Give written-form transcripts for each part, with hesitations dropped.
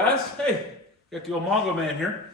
guys, hey, got the old Mongo man here.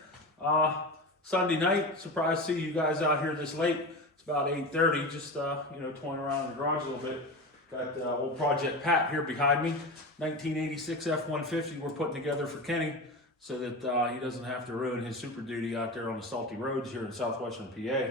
Sunday night, surprised to see you guys out here this late. It's about 8:30, just toying around in the garage a little bit. Got old Project Pat here behind me, 1986 F-150 we're putting together for Kenny so that he doesn't have to ruin his Super Duty out there on the salty roads here in southwestern PA.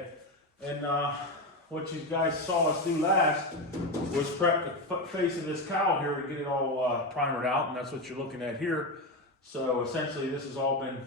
And what you guys saw us do last was prep the face of this cowl here to get it all primered out, and that's what you're looking at here. So essentially this has all been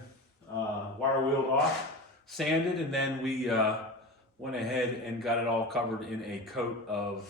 wire wheeled off, sanded, and then we went ahead and got it all covered in a coat of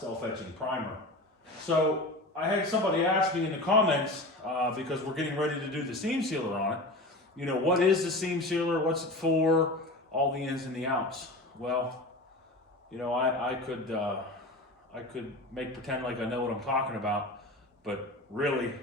self-etching primer. So I had somebody ask me in the comments, because we're getting ready to do the seam sealer on it, you know, what is the seam sealer, what's it for, all the ins and the outs. Well, you know, I could make pretend like I know what I'm talking about, but really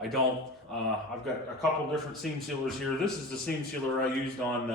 I don't. I've got a couple different seam sealers here. This is the seam sealer I used on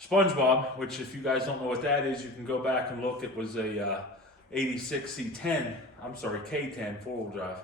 SpongeBob, which if you guys don't know what that is, you can go back and look. It was a 86 C10, I'm sorry, K10 four-wheel drive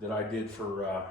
that I did for a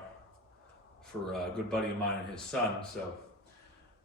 good buddy of mine and his son. So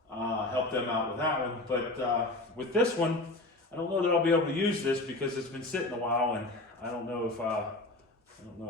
helped them out with that one. But with this one, I don't know that I'll be able to use this because it's been sitting a while, and I don't know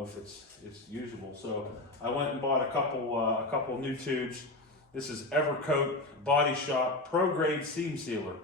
if it's usable. So I went and bought a couple new tubes. This is Evercoat Body Shop Pro Grade Seam Sealer,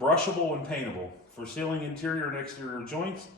brushable and paintable for sealing interior and exterior joints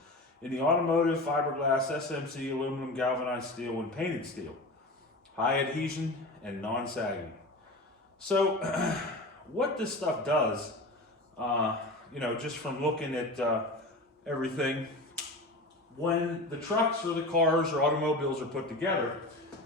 in the automotive, fiberglass, SMC, aluminum, galvanized steel, and painted steel. High adhesion and non-sagging. So what this stuff does, just from looking at everything, when the trucks or the cars or automobiles are put together,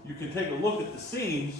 you can take a look at the seams,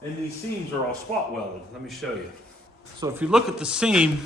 and these seams are all spot welded. Let me show you. So if you look at the seam,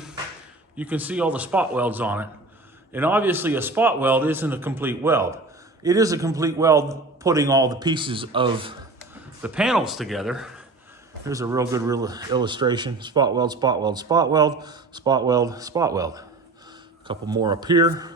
you can see all the spot welds on it. And obviously a spot weld isn't a complete weld. It is a complete weld putting all the pieces of the panels together. Here's a real good illustration. Spot weld, spot weld, spot weld, spot weld, spot weld. A couple more up here.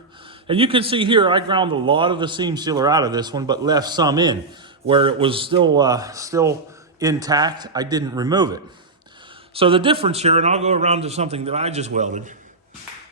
And you can see here, I ground a lot of the seam sealer out of this one, but left some in. Where it was still intact, I didn't remove it. So the difference here, and I'll go around to something that I just welded,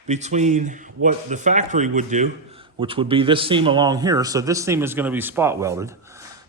between what the factory would do, which would be this seam along here. So this seam is going to be spot welded.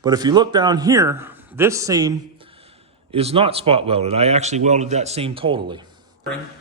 But if you look down here, this seam is not spot welded. I actually welded that seam totally.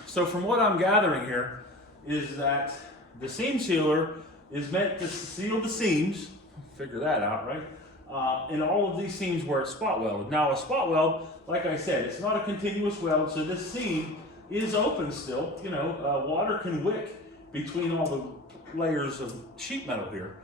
So from what I'm gathering here is that the seam sealer is meant to seal the seams, figure that out, right? In all of these seams where it's spot welded. Now a spot weld, like I said, it's not a continuous weld, so this seam is open still. You know, water can wick between all the layers of sheet metal here.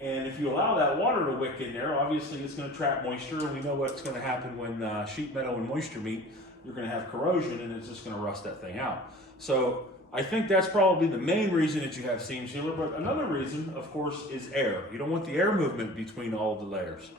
And if you allow that water to wick in there, obviously it's going to trap moisture, and we know what's going to happen when sheet metal and moisture meet. You're going to have corrosion, and it's just going to rust that thing out. So I think that's probably the main reason that you have seam sealer, but another reason, of course, is air. You don't want the air movement between all the layers.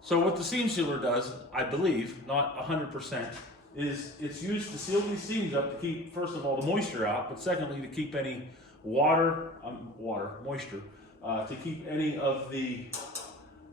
So what the seam sealer does, I believe, not 100%, is it's used to seal these seams up to keep, first of all, the moisture out, but secondly, to keep any moisture, to keep any of the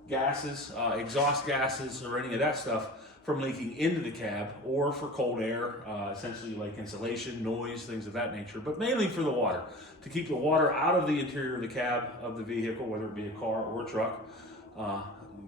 gases, exhaust gases, or any of that stuff from leaking into the cab, or for cold air, essentially like insulation, noise, things of that nature, but mainly for the water, to keep the water out of the interior of the cab of the vehicle, whether it be a car or a truck.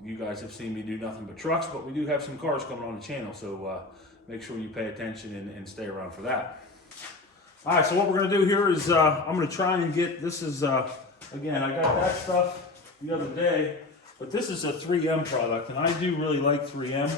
You guys have seen me do nothing but trucks, but we do have some cars coming on the channel, so make sure you pay attention and stay around for that. All right, so what we're gonna do here is I'm gonna try and get, this is, again, I got that stuff the other day, but this is a 3M product, and I do really like 3M.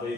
They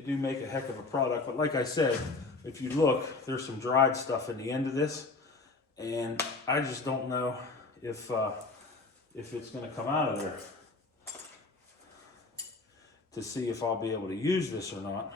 do make a heck of a product, but like I said, if you look, there's some dried stuff in the end of this, and I just don't know if it's going to come out of there to see if I'll be able to use this or not.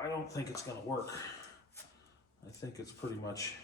I don't think it's going to work. I think it's pretty much,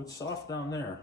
it's soft down there.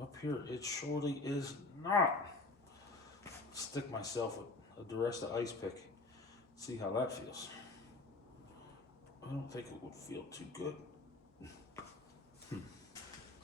Up here, it surely is not. Stick myself with a Duresta ice pick, see how that feels. I don't think it would feel too good. So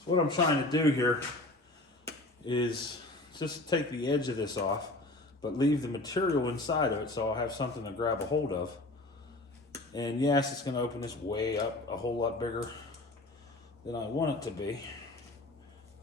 what I'm trying to do here is just take the edge of this off, but leave the material inside of it so I'll have something to grab a hold of. And yes, it's going to open this way up a whole lot bigger than I want it to be.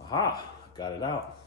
Aha, got it out.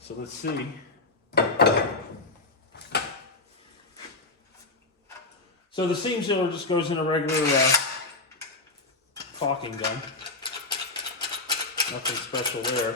So let's see. So the seam sealer just goes in a regular caulking gun. Nothing special there.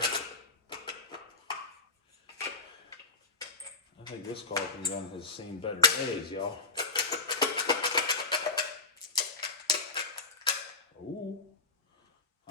I think this caulking gun has seen better days, y'all. Ooh,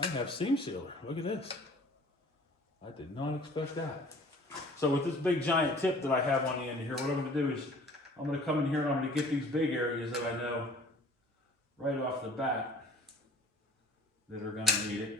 I have seam sealer. Look at this. I did not expect that. So with this big giant tip that I have on the end here, what I'm going to do is I'm going to come in here and I'm going to get these big areas that I know right off the bat that are going to need it.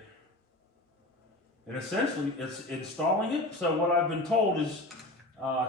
And essentially, it's installing it. So what I've been told is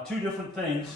two different things.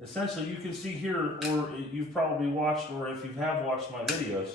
Essentially, you can see here, or you've probably watched, or if you have watched my videos,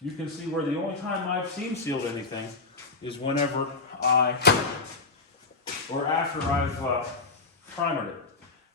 you can see where the only time I've seam sealed anything is whenever or after I've primered it.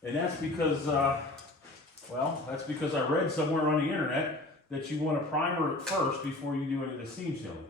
And that's because, that's because I read somewhere on the internet that you want to primer it first before you do any of the seam sealing.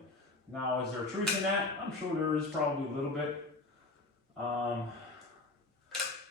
Now, is there truth in that? I'm sure there is probably a little bit.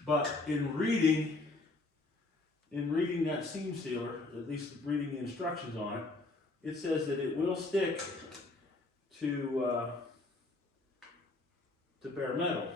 But in reading that seam sealer, at least reading the instructions on it, it says that it will stick to bare metal.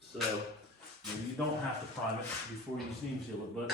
So maybe you don't have to prime it before you seam seal it, but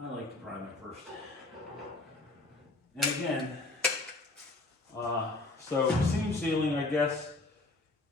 I like to prime it first. And again, so seam sealing, I guess,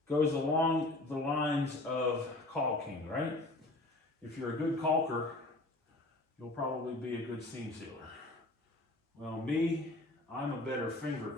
goes along the lines of caulking, right? If you're a good caulker, you'll probably be a good seam sealer. Well, me, I'm a better finger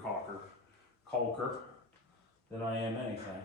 caulker than I am anything.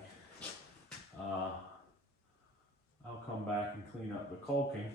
I'll come back and clean up the caulking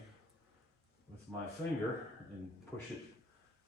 with my finger and push it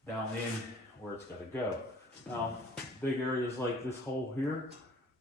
down in where it's got to go. Now, big areas like this hole here,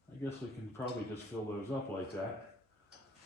I guess we can probably just fill those up like that.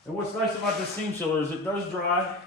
And what's nice about this seam sealer is it does dry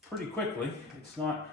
pretty quickly. It's not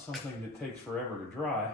something that takes forever to dry,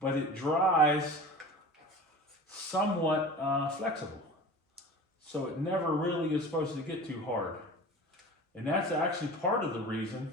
but it dries somewhat flexible. So it never really is supposed to get too hard. And that's actually part of the reason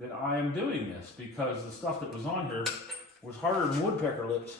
that I am doing this, because the stuff that was on here was harder than woodpecker lips.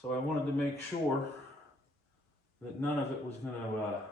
So I wanted to make sure that none of it was going to,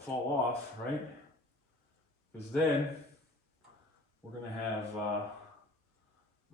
fall off, right? Because then we're going to have,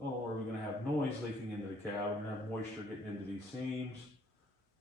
we're going to have noise leaking into the cab. We're going to have moisture getting into these seams.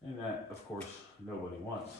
And that, of course, nobody wants.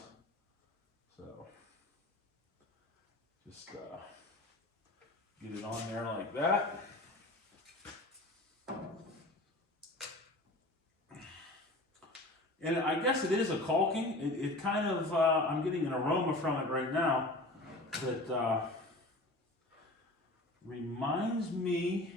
So just get it on there like that. And I guess it is a caulking. It kind of, I'm getting an aroma from it right now that reminds me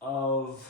of,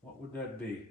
what would that be?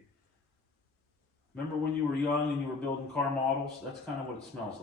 Remember when you were young and you were building car models? That's kind of what it smells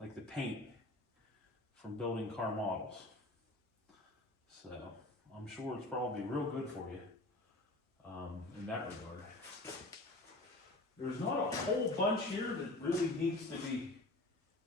like the paint from building car models. So I'm sure it's probably real good for you in that regard. There's not a whole bunch here that really needs to be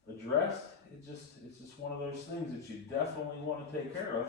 addressed. It's just one of those things that you definitely want to take care of.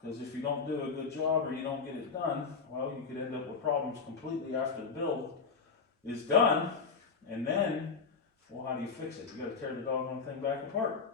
Because if you don't do a good job or you don't get it done, well, you could end up with problems completely after the build is done. And then, well, how do you fix it? You got to tear the doggone thing back apart,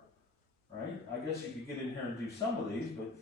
right? I guess you could get in here and do some of these, but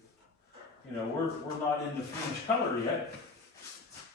you know, we're not in the finished color yet.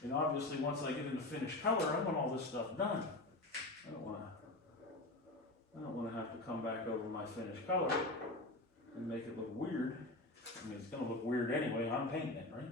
And obviously, once I get into finished color, I want all this stuff done. I don't want to have to come back over my finished color and make it look weird. I mean, it's going to look weird anyway. I'm painting it, right?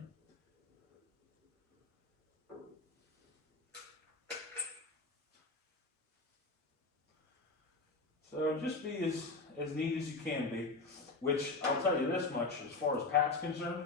So just be as neat as you can be, which I'll tell you this much, as far as Pat's concerned,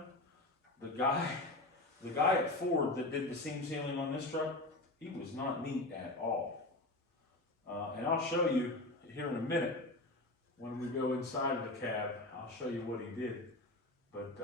the guy The guy at Ford that did the seam sealing on this truck, he was not neat at all. And I'll show you here in a minute when we go inside of the cab. I'll show you what he did. But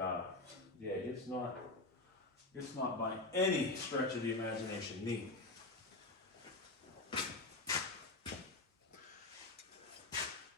yeah, it's not by any stretch of the imagination neat.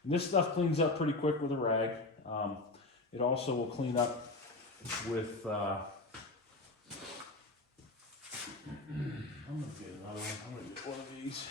And this stuff cleans up pretty quick with a rag. It also will clean up with, I'm gonna get another one. I'm gonna get one of these.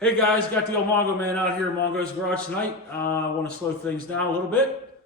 Hey guys, got the old Mongo man out here in Mongo's garage tonight. I want to slow things down a little bit.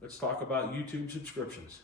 Let's talk about YouTube subscriptions.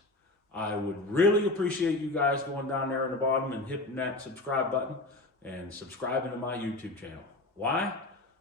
I would really appreciate you guys going down there in the bottom and hitting that subscribe button and subscribing to my YouTube channel. Why?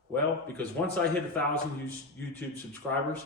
Well, because once I hit 1,000 YouTube subscribers,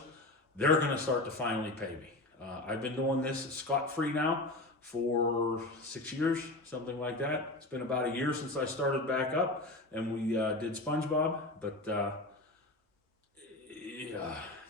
they're going to start to finally pay me. I've been doing this scot-free now for 6 years, something like that. It's been about a year since I started back up and we did SpongeBob, but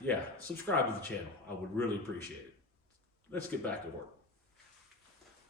yeah, subscribe to the channel. I would really appreciate it. Let's get back to work.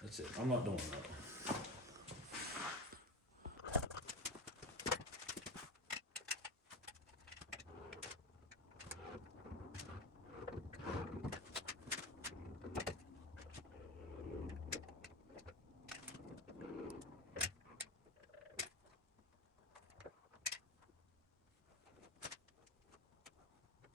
That's it. I'm not doing that.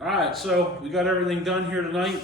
All right, so we got everything done here tonight.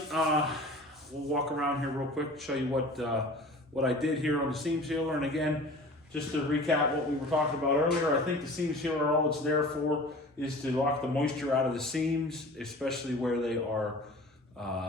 We'll walk around here real quick, show you what I did here on the seam sealer. And again, just to recap what we were talking about earlier, I think the seam sealer, all it's there for is to lock the moisture out of the seams, especially where they are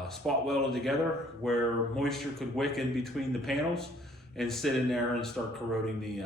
spot welded together, where moisture could wick in between the panels and sit in there and start corroding the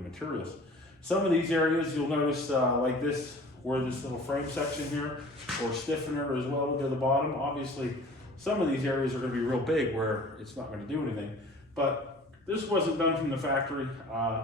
materials. Some of these areas you'll notice like this, where this little frame section here, or stiffener as well to the bottom. Obviously, some of these areas are going to be real big where it's not going to do anything. But this wasn't done from the factory.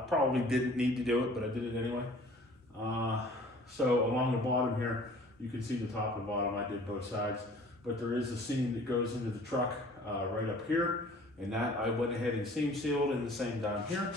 Probably didn't need to do it, but I did it anyway. So along the bottom here, you can see the top and bottom. I did both sides. But there is a seam that goes into the truck right up here. And that I went ahead and seam sealed in the same down here.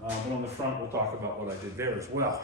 But on the front, we'll talk about what I did there as well.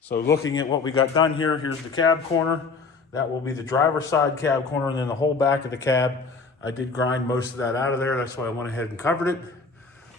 So looking at what we got done here, here's the cab corner. That will be the driver's side cab corner, and then the whole back of the cab. I did grind most of that out of there. That's why I went ahead and covered it.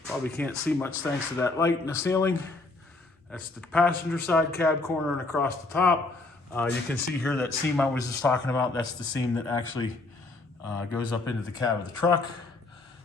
Probably can't see much thanks to that light in the ceiling. That's the passenger side cab corner and across the top. You can see here that seam I was just talking about. That's the seam that actually goes up into the cab of the truck.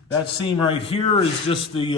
That seam right here is just the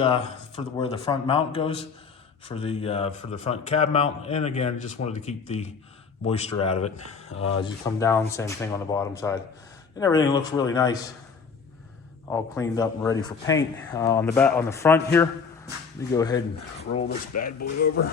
where the front mount goes for the front cab mount. And again, just wanted to keep the moisture out of it. As you come down, same thing on the bottom side, and everything looks really nice, all cleaned up and ready for paint. On the front here, let me go ahead and roll this bad boy over.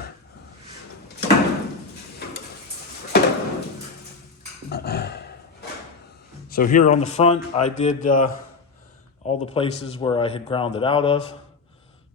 So here on the front, I did all the places where I had ground it out of.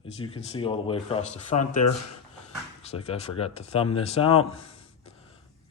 As you can see all the way across the front there. Looks like I forgot to thumb this out.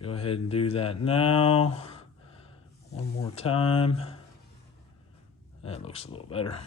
Go ahead and do that now. One more time. That looks a little better.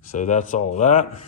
So that's all of that.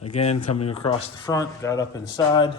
Again, coming across the front, got up inside.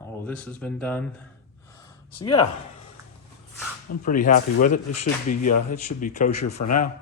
All of this has been done. So yeah, I'm pretty happy with it. It should be kosher for now.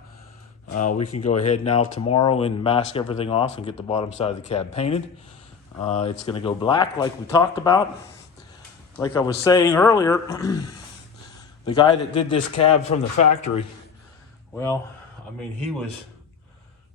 We can go ahead now tomorrow and mask everything off and get the bottom side of the cab painted. It's going to go black like we talked about. Like I was saying earlier, the guy that did this cab from the factory, well, I mean, he was,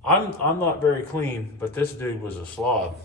I'm not very clean, but this dude was a slob.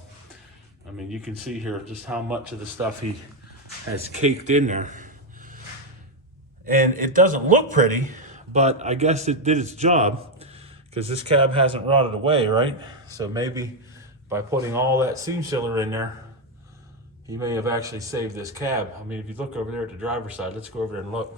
I mean, you can see here just how much of the stuff he has caked in there. And it doesn't look pretty, but I guess it did its job because this cab hasn't rotted away, right? So maybe by putting all that seam sealer in there, he may have actually saved this cab. I mean, if you look over there at the driver's side, let's go over there and look.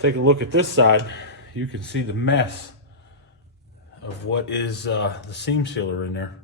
Take a look at this side. You can see the mess of what is the seam sealer in there.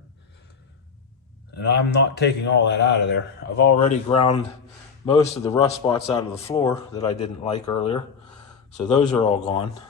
And I'm not taking all that out of there. I've already ground most of the rust spots out of the floor that I didn't like earlier. So those are all gone.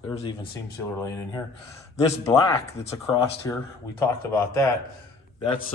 There's even seam sealer laying in here. This black that's across here, we talked about that. That's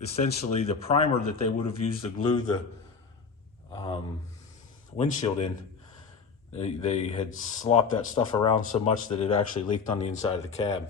essentially the primer that they would have used to glue the windshield in. They had slopped that stuff around so much that it actually leaked on the inside of the cab.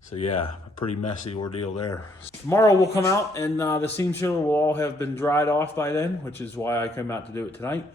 So yeah, a pretty messy ordeal there. Tomorrow we'll come out and the seam sealer will all have been dried off by then, which is why I came out to do it tonight.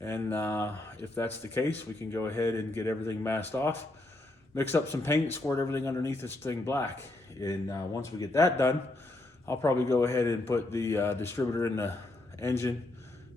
And if that's the case, we can go ahead and get everything masked off, mix up some paint, squirt everything underneath this thing black. And once we get that done, I'll probably go ahead and put the distributor in the engine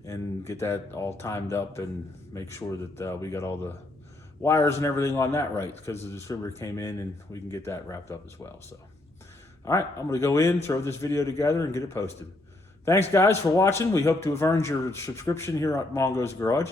and get that all timed up and make sure that we got all the wires and everything on that right, because the distributor came in and we can get that wrapped up as well. So, all right, I'm gonna go in, throw this video together and get it posted. Thanks guys for watching. We hope to have earned your subscription here at Mongo's Garage.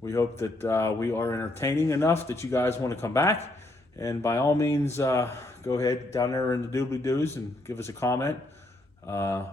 We hope that we are entertaining enough that you guys want to come back. And by all means, go ahead down there in the doobly-doos and give us a comment.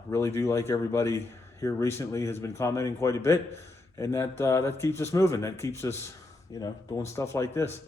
Really do like everybody here recently has been commenting quite a bit. And that keeps us moving. That keeps us, you know, doing stuff like this.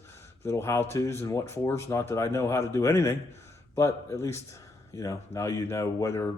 Little how-tos and what-fors. Not that I know how to do anything, but at least, you know, now you know whether,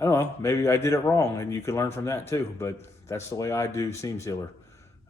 I don't know, maybe I did it wrong and you can learn from that too. But that's the way I do seam sealer.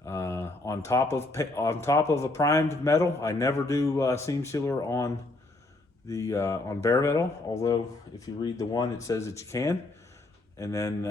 On top of a primed metal, I never do seam sealer on bare metal. Although if you read the one, it says that you can. And then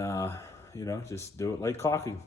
you know, just do it like caulking.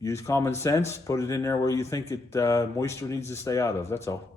Use common sense. Put it in there where you think it moisture needs to stay out of. That's all.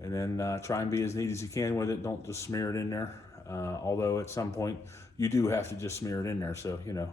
And then try and be as neat as you can with it. Don't just smear it in there. Although at some point you do have to just smear it in there. So, you know,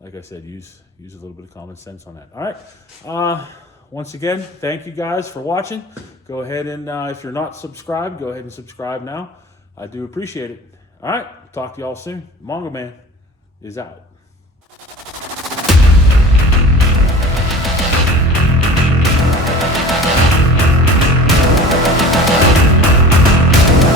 like I said, use a little bit of common sense on that. All right. Once again, thank you guys for watching. Go ahead and if you're not subscribed, go ahead and subscribe now. I do appreciate it. All right. Talk to y'all soon. Mongo Man is out.